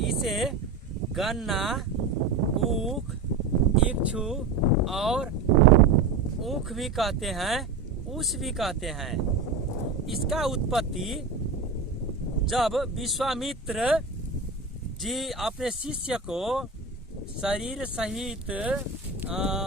इसे गन्ना, ऊख, इक्षु और ऊख भी कहते हैं, ऊस भी कहते हैं। इसका उत्पत्ति जब विश्वामित्र जी अपने शिष्य को शरीर सहित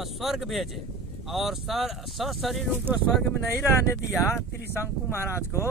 स्वर्ग भेजे और सशरीर उनको स्वर्ग में नहीं रहने दिया त्रिशंकु महाराज को,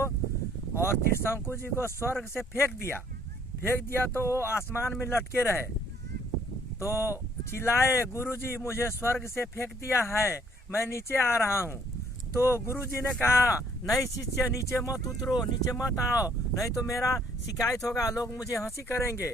और त्रिशंकु जी को स्वर्ग से फेंक दिया तो वो आसमान में लटके रहे। तो चिल्लाए, गुरुजी मुझे स्वर्ग से फेंक दिया है, मैं नीचे आ रहा हूँ। तो गुरुजी ने कहा, नहीं शिष्य, नीचे मत उतरो, नीचे मत आओ, नहीं तो मेरा शिकायत होगा, लोग मुझे हंसी करेंगे।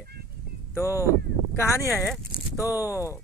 तो कहानी है। तो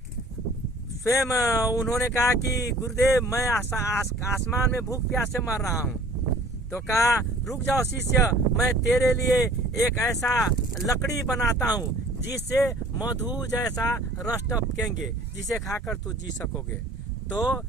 स्वयं उन्होंने कहा कि गुरुदेव मैं आसमान में भूख प्यास से मर रहा हूँ। तो कहा, रुक जाओ शिष्य, मैं तेरे लिए एक ऐसा लकड़ी बनाता हूँ जिससे मधु जैसा रस टपकेंगे, जिसे खाकर तू जी सकोगे। तो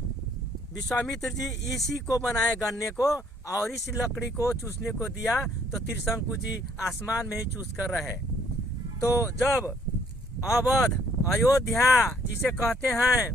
विश्वामित्र जी इसी को बनाए गन्ने को, और इस लकड़ी को चूसने को दिया तो त्रिशंकु जी आसमान में ही चूस कर रहे। तो जब अवध, अयोध्या जिसे कहते हैं,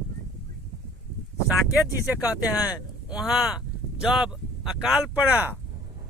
साकेत जिसे कहते हैं, वहाँ जब अकाल पड़ा,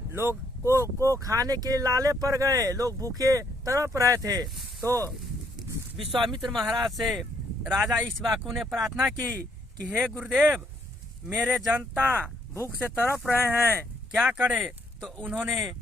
लोग को खाने के लाले पड़ गए, लोग भूखे तड़प रहे थे। तो विश्वामित्र महाराज से राजा इक्ष्वाकु ने प्रार्थना की कि हे गुरुदेव, मेरे जनता भूख से तड़प रहे हैं, क्या करे। तो उन्होंने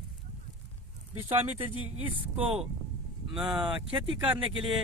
विश्वामित्र जी इसको खेती करने के लिए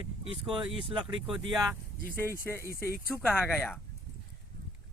इस लकड़ी को दिया, जिसे इसे इक्षु कहा गया।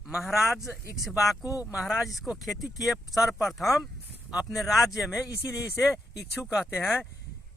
महाराज इक्ष्वाकु महाराज इसको खेती किए सर्वप्रथम अपने राज्य में, इसीलिए इसे इक्षु कहते हैं,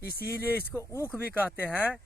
इसीलिए इसको ऊख भी कहते हैं,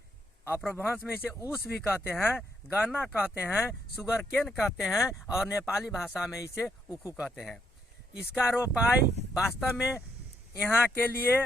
अपभ्रंश में इसे ऊस भी कहते हैं, गन्ना कहते हैं, सुगर केन कहते हैं, और नेपाली भाषा में इसे उखू कहते हैं। इसका रोपाई वास्तव में यहाँ के लिए,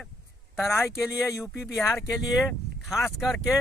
तराई के लिए, यूपी बिहार के लिए खास करके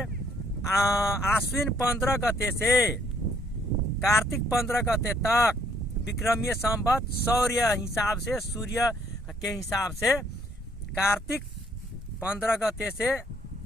आश्विन 15 गते से कार्तिक 15 गते तक, विक्रमीय संवत सौर्य हिसाब से, सूर्य के हिसाब से कार्तिक 15 गते से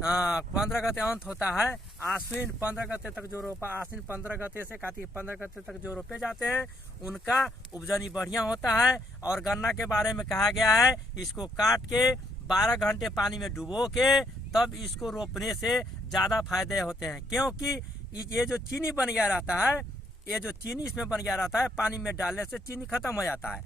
15 गते अंत होता है, आश्विन 15 गते तक जो रोपा, आश्विन 15 गते से कार्तिक 15 गते तक जो रोपे जाते हैं उनका उपजनी बढ़िया होता है। और गन्ना के बारे में कहा गया है, इसको काट के 12 घंटे पानी में डुबो के तब इसको रोपने से ज़्यादा फायदे होते हैं, क्योंकि ये जो चीनी बन गया रहता है, ये जो चीनी इसमें बन गया रहता है, पानी में डालने से चीनी खत्म हो जाता है।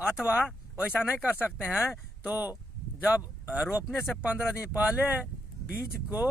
अथवा वैसा नहीं कर सकते हैं तो जब रोपने से 15 दिन पहले बीज को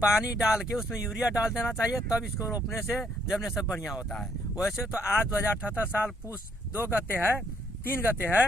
पानी डाल के उसमें यूरिया डाल देना चाहिए, तब इसको रोपने से जमने से बढ़िया होता है। वैसे तो आज 2078 साल पूस 2 गते है, 3 गते है,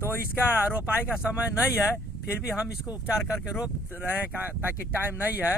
तो इसका रोपाई का समय नहीं है, फिर भी हम इसको उपचार करके रोप रहे हैं ताकि टाइम नहीं है।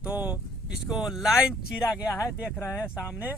तो इसको लाइन चीरा गया है, देख रहे हैं सामने,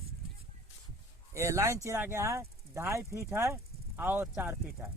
ये लाइन चीरा गया है, 2.5 फीट है और 4 फीट है।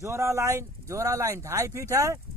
जोरा लाइन 2.5 फीट है।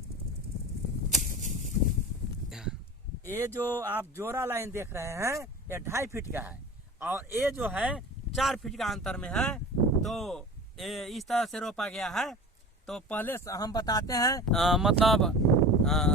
ये जो आप जोरा लाइन देख रहे हैं ये 2.5 फीट का है, और ये जो है 4 फीट का अंतर में है। तो ये इस तरह से रोपा गया है। तो पहले हम बताते हैं, मतलब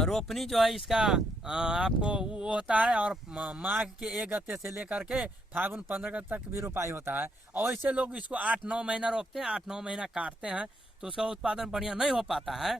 रोपनी जो है इसका आपको वो होता है, और माघ के 1 गते से लेकर के फागुन 15 गते तक भी रोपाई होता है। और ऐसे लोग इसको 8-9 महीना रोपते हैं, 8-9 महीना काटते हैं, तो उसका उत्पादन बढ़िया नहीं हो पाता है।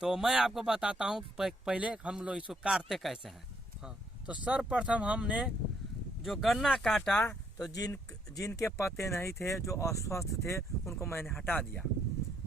तो मैं आपको बताता हूँ पहले हम लोग इसको काटते कैसे हैं। हाँ, तो सर्वप्रथम हमने जो गन्ना काटा, तो जिनके पत्ते नहीं थे, जो अस्वस्थ थे, उनको मैंने हटा दिया,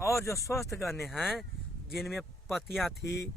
और जो स्वस्थ गन्ने हैं जिनमें पत्तियां थी,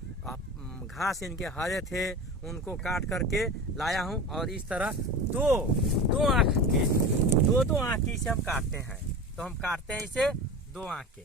घास इनके हरे थे, उनको काट करके लाया हूं। और इस तरह दो आँख की इसे हम काटते हैं। तो हम काटते हैं इसे 2 आँख के।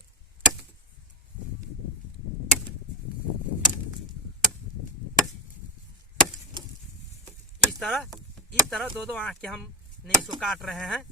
इस तरह 2 आँख के हमने इसको काट रहे हैं।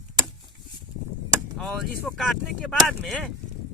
और इसको काटने के बाद में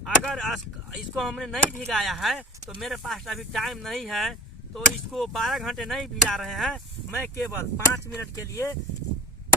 अगर इसको हमने नहीं भिगाया है, तो मेरे पास अभी टाइम नहीं है, तो इसको 12 घंटे नहीं भिगा रहे हैं, मैं केवल 5 मिनट के लिए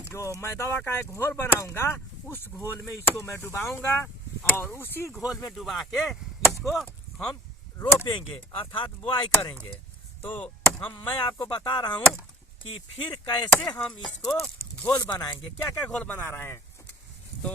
जो मैं दवा का एक घोल बनाऊंगा, उस घोल में इसको मैं डुबाऊंगा, और उसी घोल में डुबा के इसको हम रोपेंगे, अर्थात बुआई करेंगे। तो मैं आपको बता रहा हूँ कि फिर कैसे हम इसको घोल बनाएंगे, क्या क्या घोल बना रहे हैं। तो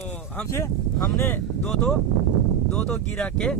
हमने दो गिरा के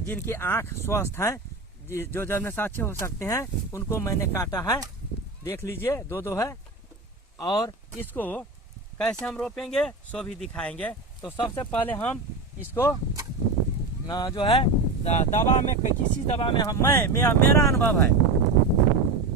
जिनकी आँख स्वस्थ है, जो जन्म से अच्छे हो सकते हैं, उनको मैंने काटा है, देख लीजिए दो है। और इसको कैसे हम रोपेंगे सो भी दिखाएंगे। तो सबसे पहले हम इसको जो है दवा में, किसी दवा में मेरा अनुभव है,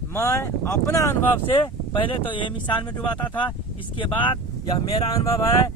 मैं अपना अनुभव से पहले तो ये मिसाल में डुबाता था, इसके बाद यह मेरा अनुभव है।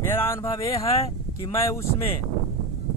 मेरा अनुभव ये है कि मैं उसमें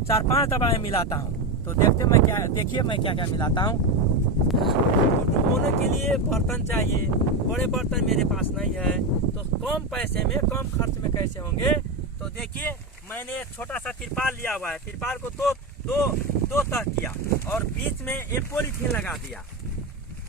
4-5 दवाएं मिलाता हूँ। तो देखिए मैं क्या क्या मिलाता हूँ। डुबोने के लिए बर्तन चाहिए, बड़े बर्तन मेरे पास नहीं है, तो कम पैसे में कम खर्च में कैसे होंगे। तो देखिए मैंने छोटा सा तिरपाल लिया हुआ है, तिरपाल को दो तह किया और बीच में एक पॉलीथीन लगा दिया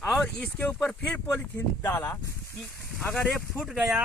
और इसके ऊपर फिर पॉलीथीन डाला कि अगर ये फूट गया,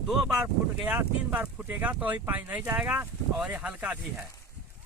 2 बार फूट गया, 3 बार फूटेगा तो ही पानी नहीं जाएगा। और ये हल्का भी है,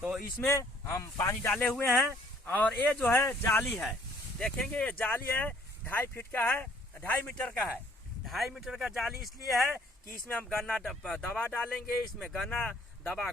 तो इसमें हम पानी डाले हुए हैं। और ये जो है जाली है, देखेंगे ये जाली है 2.5 फीट का है, 2.5 मीटर का है। 2.5 मीटर का जाली इसलिए है कि इसमें हम गन्ना दवा डालेंगे, इसमें गन्ना दवा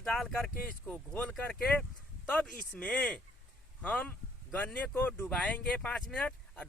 डाल करके इसको घोल करके तब इसमें हम गन्ने को डुबाएंगे 5 मिनट और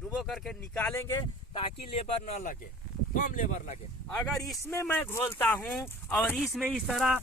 डुबो करके निकालेंगे ताकि लेबर ना लगे, कम लेबर लगे। अगर इसमें मैं घोलता हूँ और इसमें इस तरह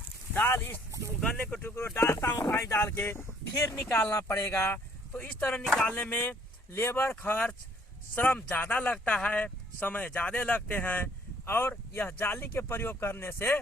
इस गन्ने को टुकड़ों डालता हूँ, पानी डाल के फिर निकालना पड़ेगा। तो इस तरह निकालने में लेबर खर्च, श्रम ज़्यादा लगता है, समय ज़्यादा लगते हैं। और यह जाली के प्रयोग करने से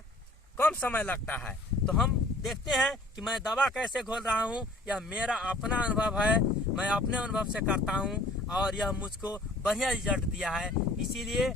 कम समय लगता है। तो हम देखते हैं कि मैं दवा कैसे घोल रहा हूँ। यह मेरा अपना अनुभव है, मैं अपने अनुभव से करता हूँ और यह मुझको बढ़िया रिजल्ट दिया है। इसीलिए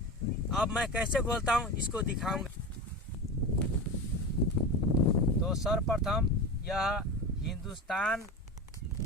अब मैं कैसे घोलता हूँ इसको दिखाऊंगा। तो सर्वप्रथम यह हिंदुस्तान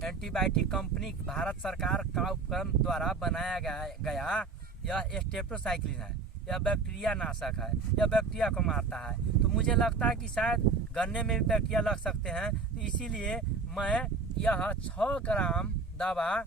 एंटीबायोटिक कंपनी भारत सरकार का उपक्रम द्वारा बनाया गया यह स्टेप्टोसाइक्लिन है। यह बैक्टीरिया नाशक है, यह बैक्टीरिया को मारता है। तो मुझे लगता है कि शायद गन्ने में भी बैक्टीरिया लग सकते हैं, तो इसीलिए मैं यह 6 ग्राम दवा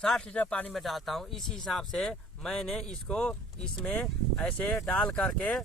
60 लीटर पानी में डालता हूँ। इस हिसाब से मैंने इसको इसमें ऐसे डाल करके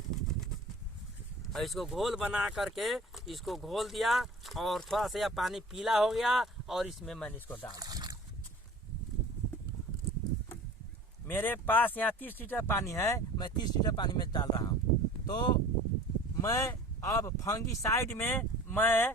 इसको घोल बना करके इसको घोल दिया और थोड़ा सा यह पानी पीला हो गया और इसमें मैंने इसको डाल दिया। मेरे पास यहाँ 30 लीटर पानी है, मैं 30 लीटर पानी में डाल रहा हूँ। तो मैं अब फंगीसाइड में मैं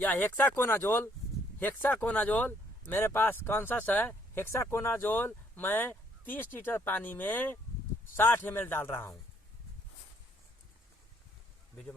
या हेक्साकोनाजोल मेरे पास कॉन्सस है, हेक्साकोनाजोल मैं 30 लीटर पानी में 60 ml डाल रहा हूँ।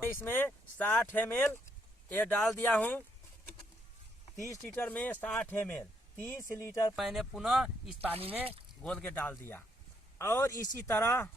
इसमें 60 ml ये डाल दिया हूँ, 30 लीटर में 60 ml, 30 लीटर मैंने पुनः इस पानी में घोल के डाल दिया। और इसी तरह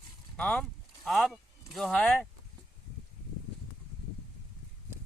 हम अब जो है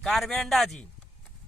कार्बेंडाजिम,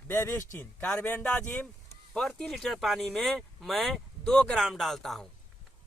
बेबिस्टिन, कार्बेंडाजिम प्रति लीटर पानी में मैं 2 ग्राम डालता हूँ।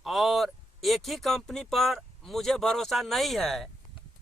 और एक ही कंपनी पर मुझे भरोसा नहीं है,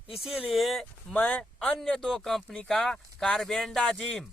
इसीलिए मैं अन्य 2 कंपनी का कार्बेंडाजिम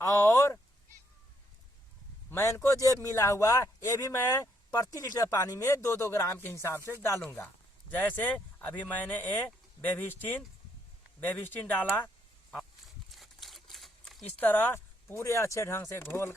और मैनकोजेब मिला हुआ ये भी मैं प्रति लीटर पानी में 2-2 ग्राम के हिसाब से डालूंगा। जैसे अभी मैंने ये बेबिस्टिन डाला, इस तरह पूरे अच्छे ढंग से घोल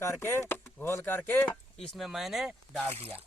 करके इसमें मैंने डाल दिया।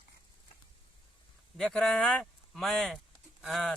देख रहे हैं मैं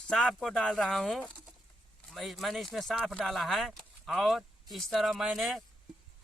साफ को डाल रहा हूँ, मैंने इसमें साफ डाला है। और इस तरह मैंने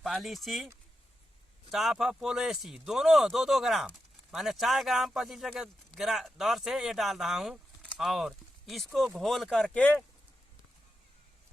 पॉलिसी, साफ और पोलेसी दोनों 2-2 ग्राम, मैंने 4 ग्राम प्रति लीटर के दर से ये डाल रहा हूँ। और इसको घोल करके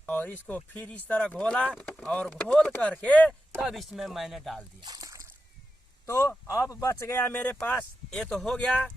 और इसको फिर इस तरह घोला और घोल करके तब इसमें मैंने डाल दिया। तो अब बच गया मेरे पास, ये तो हो गया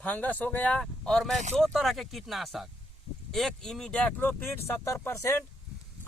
फंगस हो गया। और मैं 2 तरह के कीटनाशक, एक इमिडाक्लोप्रिड 70%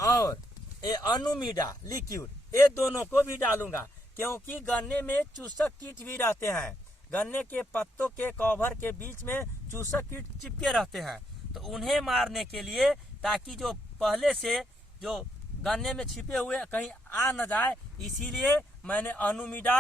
और ये अनुमीडा लिक्विड, ये दोनों को भी डालूंगा। क्योंकि गन्ने में चूसक कीट भी रहते हैं, गन्ने के पत्तों के कवर के बीच में चूसक कीट चिपके रहते हैं। तो उन्हें मारने के लिए, ताकि जो पहले से जो गन्ने में छिपे हुए कहीं आ न जाए, इसीलिए मैंने अनुमीडा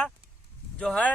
जो है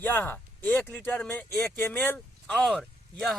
यह 1 लीटर में 1 ml और यह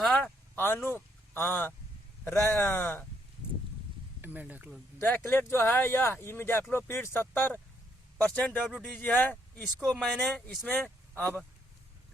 टैकलेट जो है यह इमिडाक्लोपीड 70% WDG है, इसको मैंने इसमें अब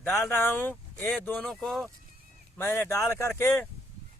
डाल रहा हूँ। ये दोनों को मैंने डाल करके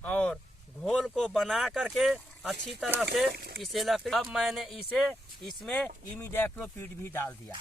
और घोल को बना करके अच्छी तरह से इसे लकड़ी, अब मैंने इसे इसमें इमिडाक्लोपीड भी डाल दिया।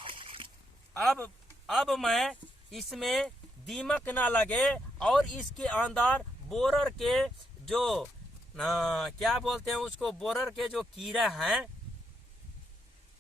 अब मैं इसमें दीमक ना लगे और इसके अंदर बोरर के जो क्या बोलते हैं उसको, बोरर के जो कीड़ा हैं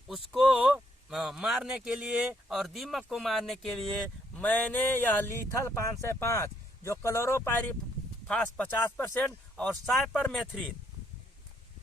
उसको मारने के लिए और दीमक को मारने के लिए मैंने यह लीथल 505 जो क्लोरोपाइरीफास 50% और साइपरमेथ्रिन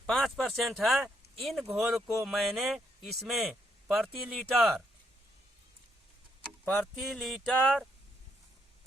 5% है, इन घोल को मैंने इसमें प्रति लीटर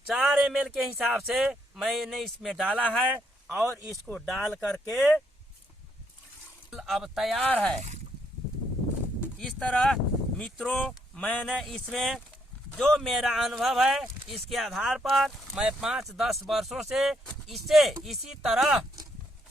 4 ml के हिसाब से मैंने इसमें डाला है और इसको डाल करके अब तैयार है। इस तरह मित्रों मैंने इसमें जो मेरा अनुभव है इसके आधार पर मैं 5-10 वर्षों से इसे इसी तरह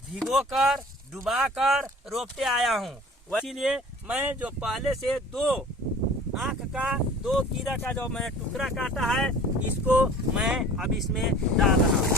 भिगोकर डुबाकर रोपते आया हूँ। इसीलिए मैं जो पहले से 2 आँख का 2 कीड़ा का जो मैंने टुकड़ा काटा है इसको मैं अब इसमें डाल रहा हूँ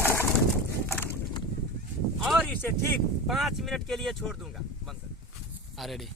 और इसे ठीक 5 मिनट के लिए छोड़ दूंगा बंद कर। रेडी।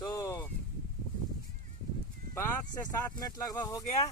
तो 5 से 7 मिनट लगभग हो गया।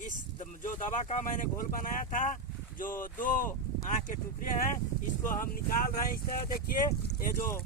इस जो दवा का मैंने घोल बनाया था, जो 2 आँख के टुकड़े हैं, इसको हम निकाल रहे हैं। इस तरह देखिए, ये जो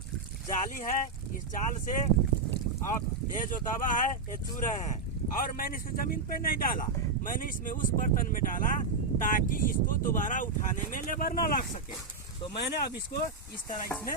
जाली है इस जाल से अब ये जो दवा है ये चू रहे हैं और मैंने इसे जमीन पे नहीं डाला, मैंने इसमें उस बर्तन में डाला ताकि इसको दोबारा उठाने में लेबर ना लग सके। तो मैंने अब इसको इस तरह इसमें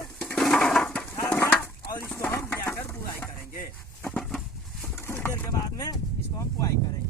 डाला और इसको हम जाकर बुआई करेंगे। कुछ देर के बाद में इसको हम बुआई करेंगे।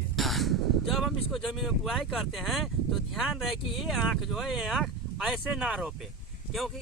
जब हम इसको जमीन में बुआई करते हैं तो ध्यान रहे कि ये आँख जो है, ये आँख ऐसे ना रोपे, क्योंकि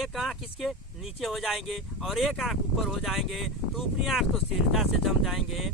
एक आँख इसके नीचे हो जाएंगे और एक आँख ऊपर हो जाएंगे तो ऊपरी आँख तो सीधा से जम जाएंगे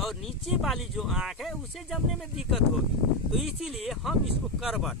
और नीचे वाली जो आँख है उसे जमने में दिक्कत होगी। तो इसीलिए हम इसको करवट,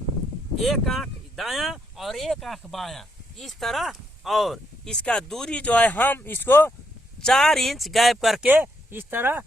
एक आँख दायां और एक आँख बायां, इस तरह, और इसका दूरी जो है हम इसको 4 इंच गैप करके इस तरह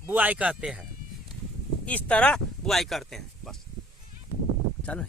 बुआई करते हैं। इस तरह बुआई करते हैं बस। चलो,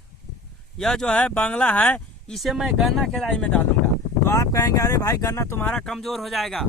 यह जो है बांग्ला है, इसे मैं गन्ना के लाई में डालूंगा। तो आप कहेंगे अरे भाई गन्ना तुम्हारा कमजोर हो जाएगा।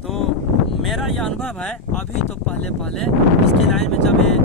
तो मेरा यह अनुभव है, अभी तो पहले इसके लाइन में जब ये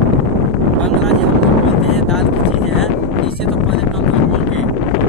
बांग्ला जी हम लोग बोलते हैं दाल की चीजें हैं, इससे तो पहले कमजोर होंगे,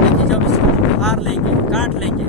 लेकिन जब इसको उखाड़ लेंगे, काट लेंगे,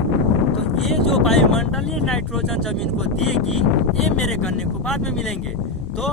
तो ये जो वायुमंडलीय नाइट्रोजन जमीन को देगी, ये मेरे गन्ने को बाद में मिलेंगे। तो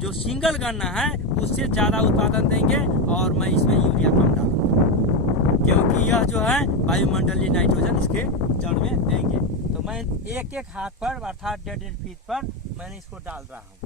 जो सिंगल गन्ना है उससे ज्यादा उत्पादन देंगे और मैं इसमें यूरिया कम डालूंगा, क्योंकि यह जो है वायुमंडलीय नाइट्रोजन इसके जड़ में देंगे। तो मैं एक हाथ पर अर्थात 1.5 फीट पर मैंने इसको डाल रहा हूँ।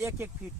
एक फीट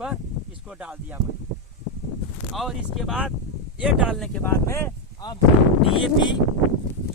पर इसको डाल दिया मैंने। और इसके बाद ये डालने के बाद में अब DAP,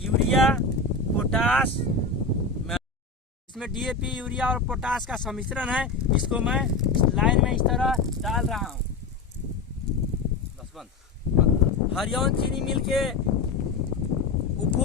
यूरिया, पोटास, इसमें DAP, यूरिया और पोटास का सम्मिश्रण है, इसको मैं इस लाइन में इस तरह डाल रहा हूँ। बस बंद। हरिओम चीनी मिल के उप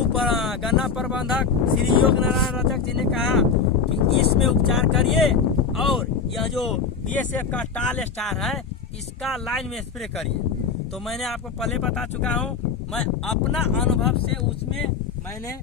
गन्ना प्रबंधक श्री योग नारायण रचक जी ने कहा कि इसमें उपचार करिए और यह जो BSF का टाल स्टार है इसका लाइन में स्प्रे करिए। तो मैंने आपको पहले बता चुका हूँ, मैं अपना अनुभव से उसमें मैंने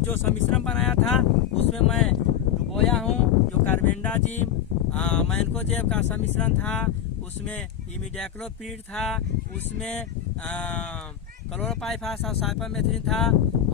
जो सम्मिश्रण बनाया था उसमें मैं डुबोया हूँ। जो कार्बेंडाजिम, मैनकोजेब का सम्मिश्रण था, उसमें इमिडाक्लोपीड था, उसमें क्लोरोपाइरीफास और साइपरमेथ्रिन था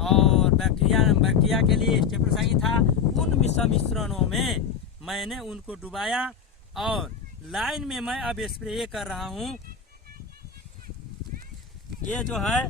और बैक्टीरिया के लिए स्टेप्टोसाइकिन था। उन सम्मिश्रणों में मैंने उनको डुबाया और लाइन में मैं अब स्प्रे कर रहा हूँ। ये जो है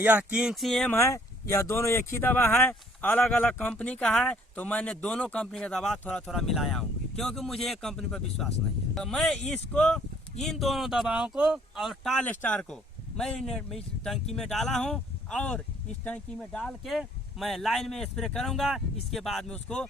यह किंगसीएम है, यह दोनों एक ही दवा है, अलग अलग कंपनी का है। तो मैंने दोनों कंपनी का दवा थोड़ा मिलाया हूँ, क्योंकि मुझे एक कंपनी पर विश्वास नहीं है। तो मैं इसको, इन दोनों दवाओं को और टाल स्टार को मैं इस टंकी में डाला हूँ और इस टंकी में डाल के मैं लाइन में स्प्रे करूंगा। इसके बाद में उसको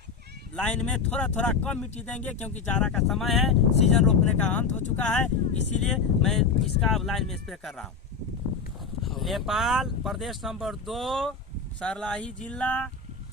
लाइन में थोड़ा थोड़ा कम मिट्टी देंगे, क्योंकि जाड़ा का समय है, सीजन रोपने का अंत हो चुका है, इसीलिए मैं इसका लाइन में स्प्रे कर रहा हूँ। नेपाल प्रदेश नंबर 2 सर्लाही जिला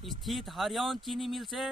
स्थित हरिओम चीनी मिल से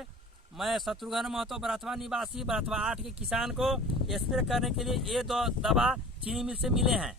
मैं शत्रुघ्न महतो बरथवा निवासी बरथवा 8 के किसान को स्प्रे करने के लिए ये 2 दवा चीनी मिल से मिले हैं,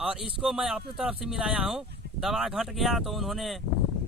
और इसको मैं अपनी तरफ से मिलाया हूँ। दवा घट गया तो उन्होंने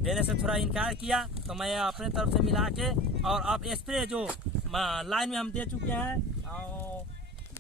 देने से थोड़ा इनकार किया, तो मैं अपने तरफ से मिला के और अब स्प्रे जो लाइन में हम दे चुके हैं और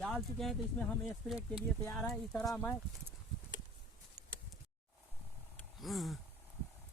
डाल चुके हैं, तो इसमें हम स्प्रे के लिए तैयार हैं। इस तरह मैं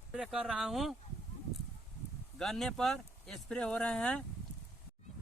स्प्रे कर रहा हूँ, गन्ने पर स्प्रे हो रहे हैं।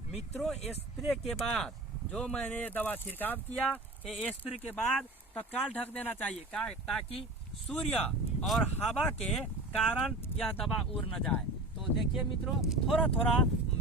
मित्रों, स्प्रे के बाद जो मैंने दवा छिड़काव किया, ये स्प्रे के बाद तत्काल ढक देना चाहिए, ताकि सूर्य और हवा के कारण यह दवा उड़ न जाए। तो देखिए मित्रों, थोड़ा थोड़ा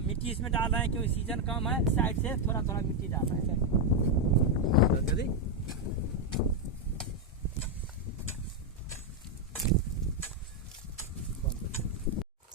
मिट्टी इसमें डाल रहे हैं, क्योंकि सीजन कम है, साइड से थोड़ा थोड़ा मिट्टी डाल रहे हैं।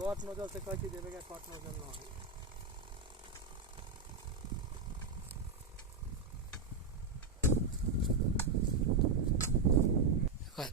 कट नजर से कह के देवेगा, कट नजर ना हो।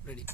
रेडी।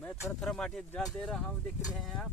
मैं थोड़ा थोड़ा माटी डाल दे रहा हूँ, देख रहे हैं आप,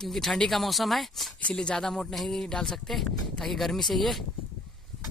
क्योंकि ठंडी का मौसम है, इसीलिए ज़्यादा मोट नहीं डाल सकते, ताकि गर्मी से ये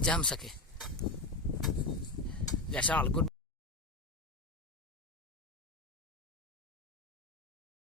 जम सके। जैसा गुड।